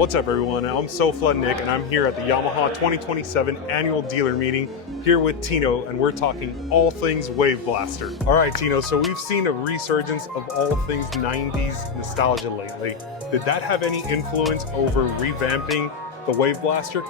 What's up, everyone? I'm SoFla Nick, and I'm here at the Yamaha 2027 annual dealer meeting here with Tino, and we're talking all things WaveBlaster. All right, Tino, so we've seen a resurgence of all things 90s nostalgia lately. Did that have any influence over revamping the WaveBlaster?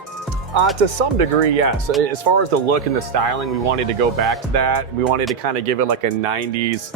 To some degree, yes. As far as the look and the styling, we wanted to go back to that. We wanted to kind of give it like a 90s,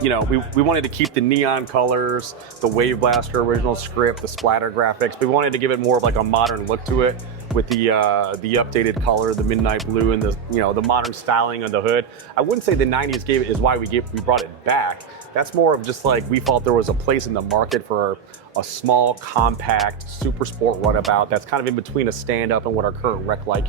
we wanted to keep the neon colors, the WaveBlaster original script, the splatter graphics. We wanted to give it more of like a modern look to it with the updated color, the midnight blue, and the modern styling on the hood. I wouldn't say the 90s is why we brought it back. That's more of just like we felt there was a place in the market for a small, compact, super sport runabout that's kind of in between a stand-up and what our current rec light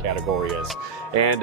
category is. And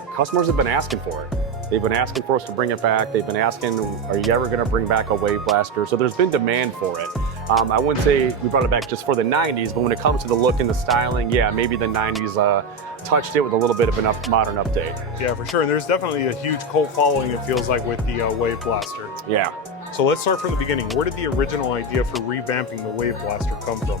customers have been asking for it. They've been asking for us to bring it back. They've been asking, are you ever going to bring back a WaveBlaster? So there's been demand for it. I wouldn't say we brought it back just for the 90s, but when it comes to the look and the styling, yeah, maybe the 90s touched it with a little bit of a modern update. Yeah, for sure. And there's definitely a huge cult following, it feels like, with the WaveBlaster. Yeah. So let's start from the beginning. Where did the original idea for revamping the WaveBlaster come from?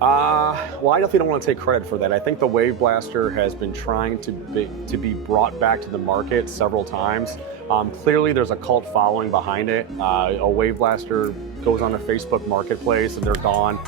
Well, I definitely don't want to take credit for that. I think the WaveBlaster has been trying to be brought back to the market several times. Clearly, there's a cult following behind it. A WaveBlaster goes on a Facebook marketplace and they're gone.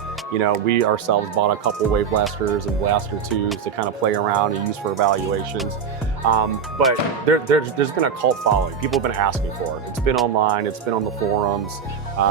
We ourselves bought a couple WaveBlasters and Blaster 2s to kind of play around and use for evaluations. But there's been a cult following. People have been asking for it. It's been online, it's been on the forums.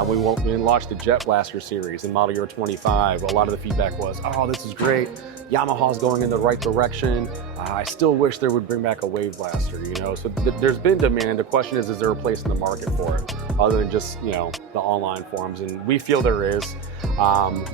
We launched the Jet Blaster series in model year 25. A lot of the feedback was, oh, this is great. Yamaha's going in the right direction. I still wish they would bring back a WaveBlaster, So there's been demand. The question is there a place in the market for it other than just, the online forums? And we feel there is.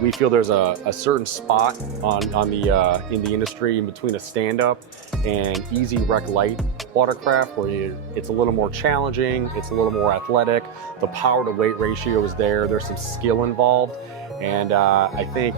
We feel there's a certain spot in the industry in between a stand-up and easy rec light watercraft where it's a little more challenging, it's a little more athletic, the power to weight ratio is there, there's some skill involved, and I think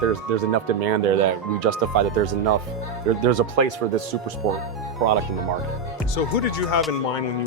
there's enough demand there that we justify that there's a place for this super sport product in the market. So who did you have in mind when you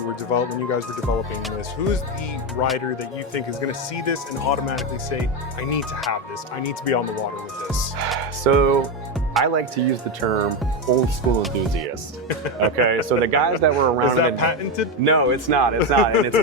guys were developing this? Who is the rider that you think is going to see this and automatically say, I need to have this, I need to be on the water with this? So I like to use the term old school enthusiast. Okay, so the guys that were around. Is that patented? No, it's not. And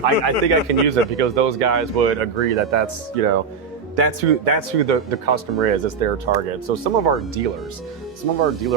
I think I can use it because those guys would agree that that's who the customer is. It's their target. So some of our dealer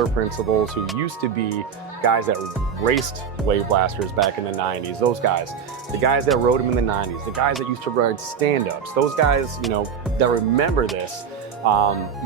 principals who used to be guys that raced WaveBlasters back in the 90s, those guys, the guys that rode them in the 90s, the guys that used to ride stand-ups, those guys, that remember this,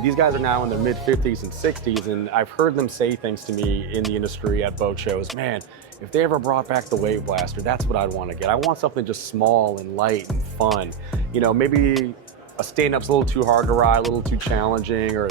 these guys are now in their mid-50s and 60s, and I've heard them say things to me in the industry at boat shows, man, if they ever brought back the WaveBlaster, that's what I'd want to get. I want something just small and light and fun. Maybe a stand-up's a little too hard to ride, a little too challenging, or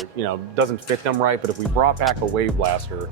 doesn't fit them right, but if we brought back a WaveBlaster,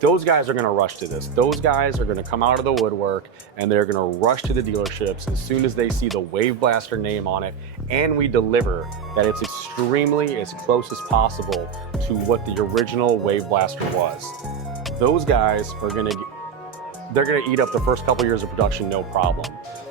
those guys are going to rush to this. Those guys are going to come out of the woodwork and they're going to rush to the dealerships as soon as they see the WaveBlaster name on it, and we deliver that it's extremely as close as possible to what the original WaveBlaster was. Those guys are going to eat up the first couple years of production, no problem.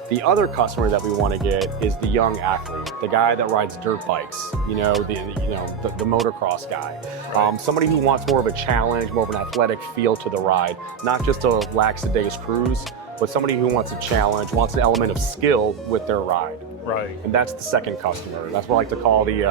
The other customer that we want to get is the young athlete, the guy that rides dirt bikes, the motocross guy. Right. Somebody who wants more of a challenge, more of an athletic feel to the ride, not just a lax-a-days cruise, but somebody who wants a challenge, wants an element of skill with their ride. Right. And that's the second customer. That's what I like to call the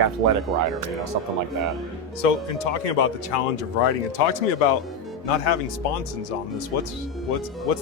athletic rider, something like that. So in talking about the challenge of riding, talk to me about not having sponsons on this. What's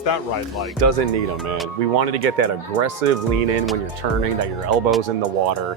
that ride like? Doesn't need them, man. We wanted to get that aggressive lean in when you're turning, that your elbow's in the water.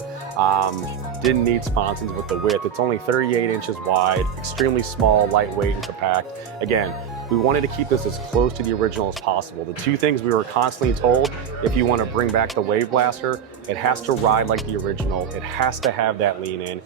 Didn't need sponsons with the width. It's only 38 inches wide, extremely small, lightweight, and compact. Again, we wanted to keep this as close to the original as possible. The two things we were constantly told, if you want to bring back the WaveBlaster, it has to ride like the original. It has to have that lean in.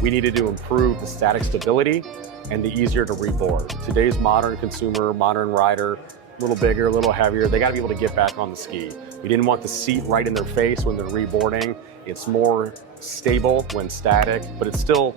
We needed to improve the static stability and the easier to reboard. Today's modern consumer, modern rider, a little bigger, a little heavier, they gotta be able to get back on the ski. We didn't want the seat right in their face when they're reboarding. It's more stable when static, but there's still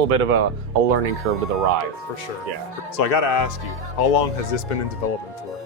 a bit of a learning curve to the ride. For sure. Yeah. So I gotta ask you, how long has this been in development for?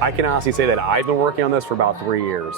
I can honestly say that I've been working on this for about 3 years.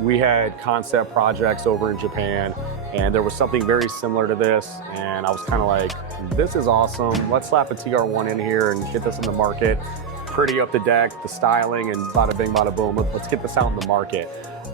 we had concept projects over in Japan, and there was something very similar to this, and I was kind of like, this is awesome. Let's slap a TR1 in here and get this in the market. Pretty up the deck, the styling, and bada bing, bada boom. Let's get this out in the market.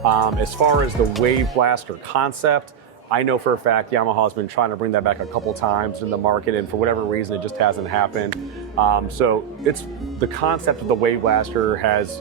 As far as the WaveBlaster concept, I know for a fact Yamaha's been trying to bring that back a couple times in the market, and for whatever reason, it just hasn't happened. So it's the concept of the WaveBlaster has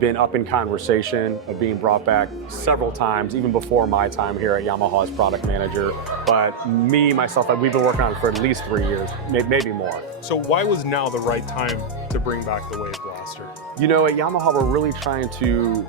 been up in conversation of being brought back several times, even before my time here at Yamaha as product manager. But me, myself, we've been working on it for at least 3 years, maybe more. So why was now the right time to bring back the WaveBlaster? You know, at Yamaha, we're really trying to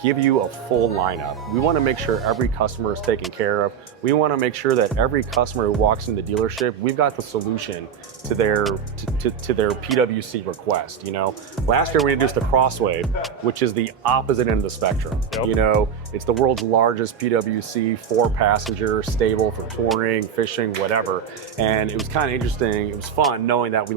give you a full lineup. We want to make sure every customer is taken care of. We want to make sure that every customer who walks in the dealership, we've got the solution to their PWC request. You know, last year we introduced the Crosswave, which is the opposite end of the spectrum. Yep. You know, it's the world's largest PWC, 4-passenger, stable for touring, fishing, whatever. And it was kind of interesting. It was fun knowing that we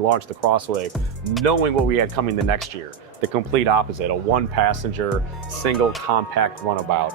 launched the Crosswave, knowing what we had coming the next year. The complete opposite, a 1-passenger, single compact runabout.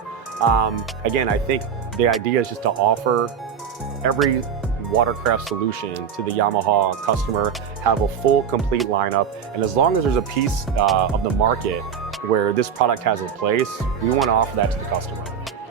Again, I think the idea is just to offer every watercraft solution to the Yamaha customer, have a full, complete lineup, and as long as there's a piece of the market where this product has a place, we want to offer that to the customer.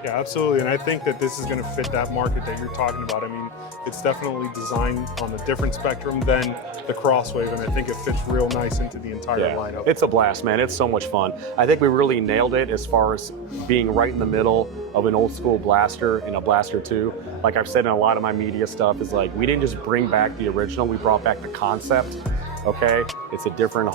Yeah, absolutely. And I think that this is going to fit that market that you're talking about. I mean, it's definitely designed on a different spectrum than the Crosswave, and I think it fits real nice into the entire lineup. It's a blast, man. It's so much fun. I think we really nailed it as far as being right in the middle of an old school Blaster and a Blaster 2. Like I've said in a lot of my media stuff, is like, we didn't just bring back the original, we brought back the concept. Okay, it's a different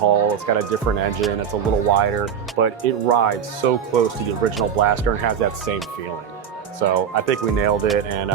hull, it's got a different engine, it's a little wider, but it rides so close to the original Blaster and has that same feeling. So I think we nailed it, and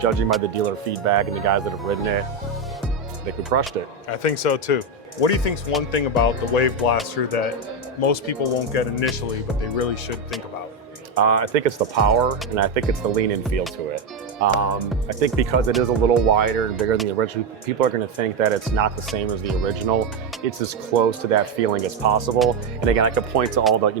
judging by the dealer feedback and the guys that have ridden it, I think we crushed it. I think so too. What do you think's one thing about the WaveBlaster that most people won't get initially, but they really should think about? I think it's the power, and I think it's the lean-in feel to it. I think because it is a little wider and bigger than the original, people are going to think that it's not the same as the original. It's as close to that feeling as possible. And again, I could point to all the, you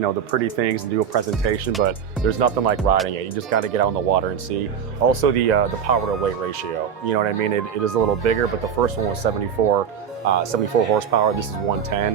know, the pretty things and do a presentation, but there's nothing like riding it. You just got to get out in the water and see. Also, the power to weight ratio. You know what I mean? It is a little bigger, but the first one was 74 horsepower. This is 110.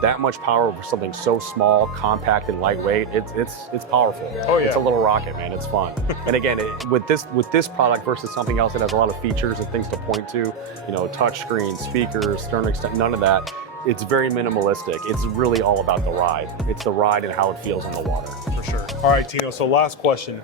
That much power for something so small, compact, and lightweight. It's powerful. Oh yeah. It's a little rocket, man. It's fun. And again, with this product versus something else that has a lot of features and things to point to, you know, touch screen, speakers, stern extent, none of that. It's very minimalistic. It's really all about the ride. It's the ride and how it feels on the water. For sure. All right, Tino, so last question.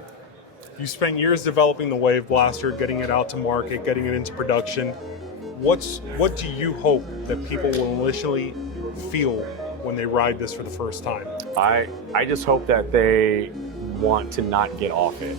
You spent years developing the WaveBlaster, getting it out to market, getting it into production. What do you hope that people will initially feel when they ride this for the first time? I just hope that they want to not get off it.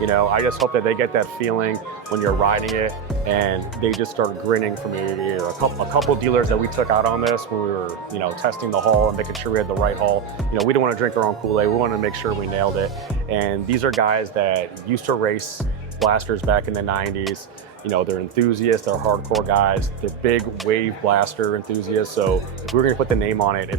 You know, I just hope that they get that feeling when you're riding it and they just start grinning from ear to ear. A couple dealers that we took out on this when we were, you know, testing the hull and making sure we had the right hull. You know, we didn't want to drink our own Kool-Aid. We wanted to make sure we nailed it. And these are guys that used to race blasters back in the 90s. You know, they're enthusiasts, they're hardcore guys, they're big WaveBlaster enthusiasts. So if we were gonna put the name on it, it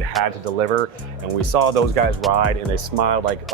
had to deliver. And we saw those guys ride and they smiled like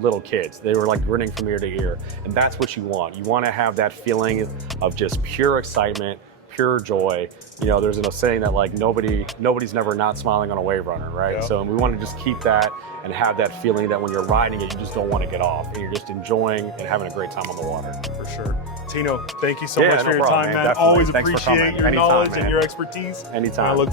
little kids. They were like grinning from ear to ear. And that's what you want. You wanna have that feeling of just pure excitement, pure joy. You know, there's a saying that like nobody's never not smiling on a WaveRunner, right? Yep. So we want to just keep that and have that feeling that when you're riding it, you just don't want to get off and you're just enjoying and having a great time on the water. For sure. Tino, thank you so much for your problem, time, man. Definitely. Always Thanks for appreciate coming. your Anytime, knowledge man. and your expertise. Anytime. And I look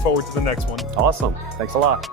forward to the next one. Awesome. Thanks a lot.